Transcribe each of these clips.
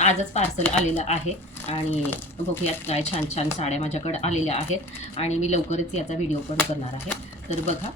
आजच पार्सल आलेलं आहे आणि बघूयात काय छान छान साड्या माझ्याकडे आलेल्या आहेत आणि मी लवकरच याचा व्हिडिओ पण करणार आहे. तर बघा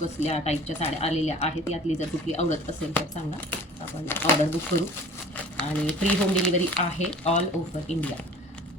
कसल्या टाईपच्या साड्या आलेल्या आहेत, यातली जर कुठली आवडत असेल तर सांगा, आपण ऑर्डर बुक करू. आणि फ्री होम डिलिव्हरी आहे ऑल ओव्हर इंडिया.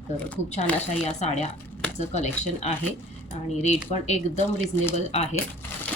तर खूप छान अशा या साड्याचं कलेक्शन आहे आणि रेट पण एकदम रिजनेबल आहे.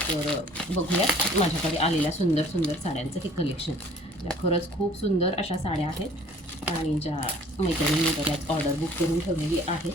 तर बघूयात माझ्याकडे आलेल्या सुंदर सुंदर साड्यांचं हे कलेक्शन. त्या खरंच खूप सुंदर अशा साड्या आहेत आणि ज्या मैत्रिणींनी बऱ्याच ऑर्डर बुक करून ठेवलेली आहे.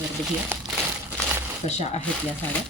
तर बघूया कशा आहेत या साड्या.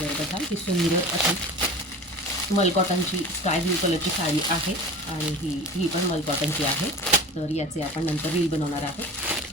तर बघा ही सुंदर अशी मल कॉटनची स्काय ब्लू कलरची साडी आहे आणि ही पण मल कॉटनची आहे. तर याचे आपण नंतर रील बनवणार आहोत.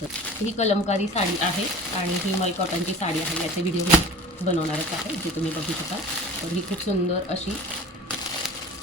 तर ही कलमकारी साडी आहे आणि ही मल कॉटनची साडी आहे, याचे व्हिडिओ मी बनवणारच आहे जे तुम्ही बघू शकाल. तर ही खूप सुंदर अशी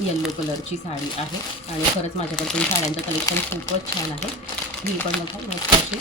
येल्लो कलरची साडी आहे आणि खरंच माझ्याकडे साड्यांचं कलेक्शन खूपच छान आहे. ही पण बघा मस्त अशी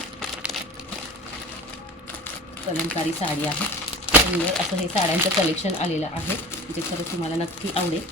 कलमकारी साडी आहे. सुंदर असं हे साड्यांचं कलेक्शन आलेलं आहे जे खरंच तुम्हाला नक्की आवडेल.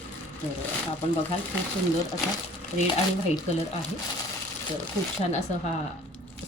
तर आपण बघाल खूप सुंदर असा रेड आणि व्हाईट कलर आहे. तर खूप छान असं हा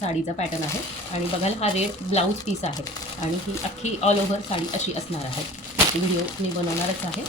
साडीचा पॅटर्न आहे आणि बघाल हा रेड ब्लाऊज पीस आहे आणि ही अख्खी ऑल ओव्हर साडी अशी असणार आहे. त्याची व्हिडिओ मी बनवणारच आहे.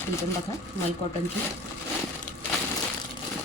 ही पण बघा मल कॉटनची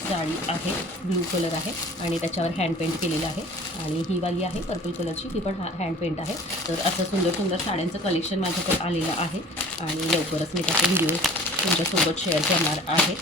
साडी आहे, ब्लू कलर आहे आणि त्याच्यावर हँड पेंट केलेलं आहे. आणि ही वाली आहे पर्पल कलरची, ती पण हँड पेंट आहे. तर असं सुंदर सुंदर साड्यांचं कलेक्शन माझ्याकडे आलेलं आहे आणि लवकरच मी त्याचे व्हिडिओ तुमच्यासोबत शेअर करणार आहे.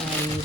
आणि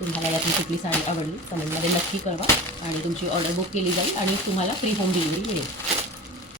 तुम्हाला यातली कुठली साडी आवडली कमेंटमध्ये नक्की कळवा आणि तुमची ऑर्डर बुक केली जाईल आणि तुम्हाला फ्री होम डिलिव्हरी मिळेल.